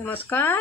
নমস্কাৰ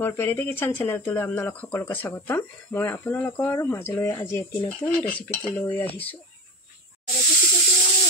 মোৰ parity kitchen চেনেলটোলৈ আপোনালোক সকলোকে স্বাগতম। মই আপোনালোকৰ মাজলৈ আজি এটি নতুন ৰেচিপি লৈ আহিছোঁ।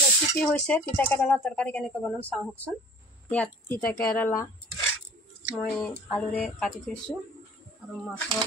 ৰেচিপি হৈছে তিতা কেৰেলা তৰকাৰী কেনেকৈ বনাম চাওঁ হওকচোন। ইয়াত তিতা কেৰেলা মই আলুৰে কাটি থৈছোঁ আৰু মাছৰ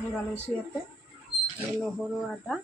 মূৰা লৈছোঁ। ইয়াতে নহৰু আদা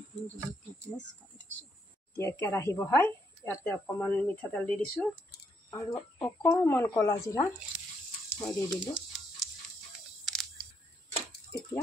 কাটি থৈছোঁ। এতিয়া কেৰাহী বহাই ইয়াতে অকণমান মিঠাতেল দি দিছোঁ আৰু অকণমান ক'লা জিৰা মই দি দিলোঁ। এতিয়া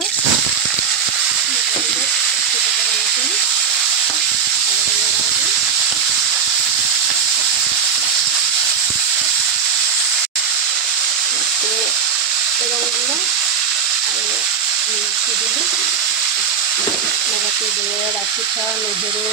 লগতে ৰাখি থোৱা নহৰু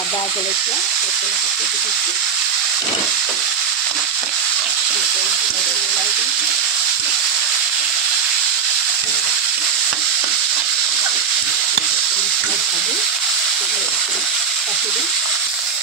আদা জলকীয়া কাটি দি দিছোঁ।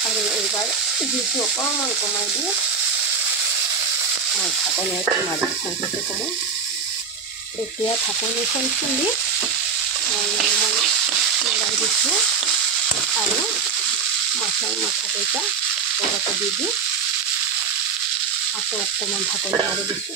আৰু এইবাৰ জুইটো অকণমান কমাই দি ঢাকনিখন মাৰি সংখ্যাটো কমাই এতিয়া ঢাকনিখন খুলি অলপমান লৰাই দিছোঁ আৰু মাছৰ মাথাকেইটা লগতে দি দি আকৌ অকণমান ঢাকনি মাৰি দিছোঁ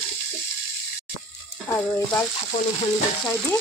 আৰু এইবাৰ ঢাকনিখন গুচাই দি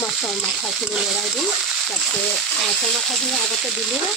মাছৰ মাথাখিনি লৰাই দিম। যাতে মাছৰ মাথাখিনি আগতে দিলোঁ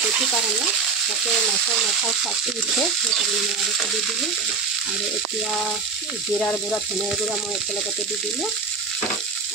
সেইটো কাৰণে যাতে মাছৰ মাথাৰ চাটটো উঠে সেইকাৰণে মই আগতে দি দিলোঁ। আৰু এতিয়া জিৰাৰ গুড়া ধনিয়াৰ গুড়া মই একেলগতে দি দিলোঁ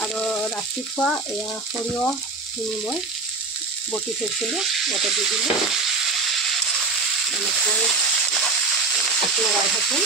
আৰু ৰাতিপুৱা এয়া সৰিয়হখিনি মই বটি থৈছিলোঁ ইয়াতে দি দিলোঁ। এনেকৈ লৰাই থাকোঁ।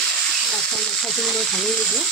মাছৰ মাথাখিনি মই ভাঙি নিদিওঁ,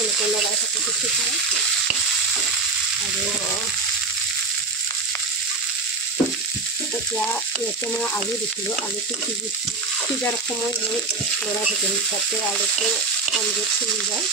এনেকৈ লৰাই থাকোঁ কিছু সময়। আৰু এতিয়া ইয়াতে মই আলু দিছিলোঁ, আলুটো সিজাৰ সময় মই লৰাই থাকিম যাতে আলুটো কমজোৰ ফুলি যায়।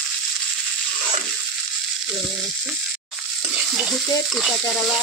বহুতে তিতা কেৰেলা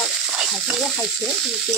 ভাজিয়ে খাইছে কিন্তু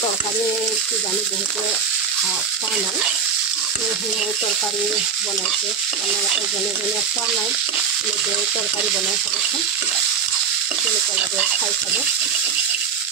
তৰকাৰী জানি বহুতে খোৱা নাই। মই তৰকাৰী বনাইছোঁ, আপোনালোকে যেনে যেনে খোৱা নাই এনেকৈ তৰকাৰী বনাই চাবচোন, কেনেকুৱা লাগে খাই চাব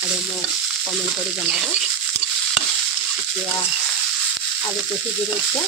আৰু মোক কমেণ্ট কৰি জনাব। এতিয়া আলুটো সিজি গৈছে,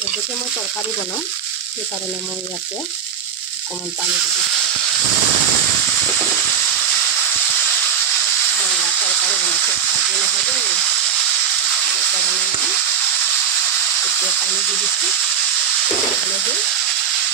গতিকে মই তৰকাৰী বনাম সেইকাৰণে মই ইয়াতে অকণমান পানী দিছোঁ। তৰকাৰী বনাইছোঁ ভাজি নহ'ব সেইকাৰণে মই এতিয়া পানী দি দিছোঁ, হালধি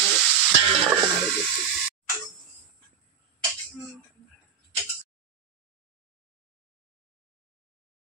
মই মাৰি দিছোঁ।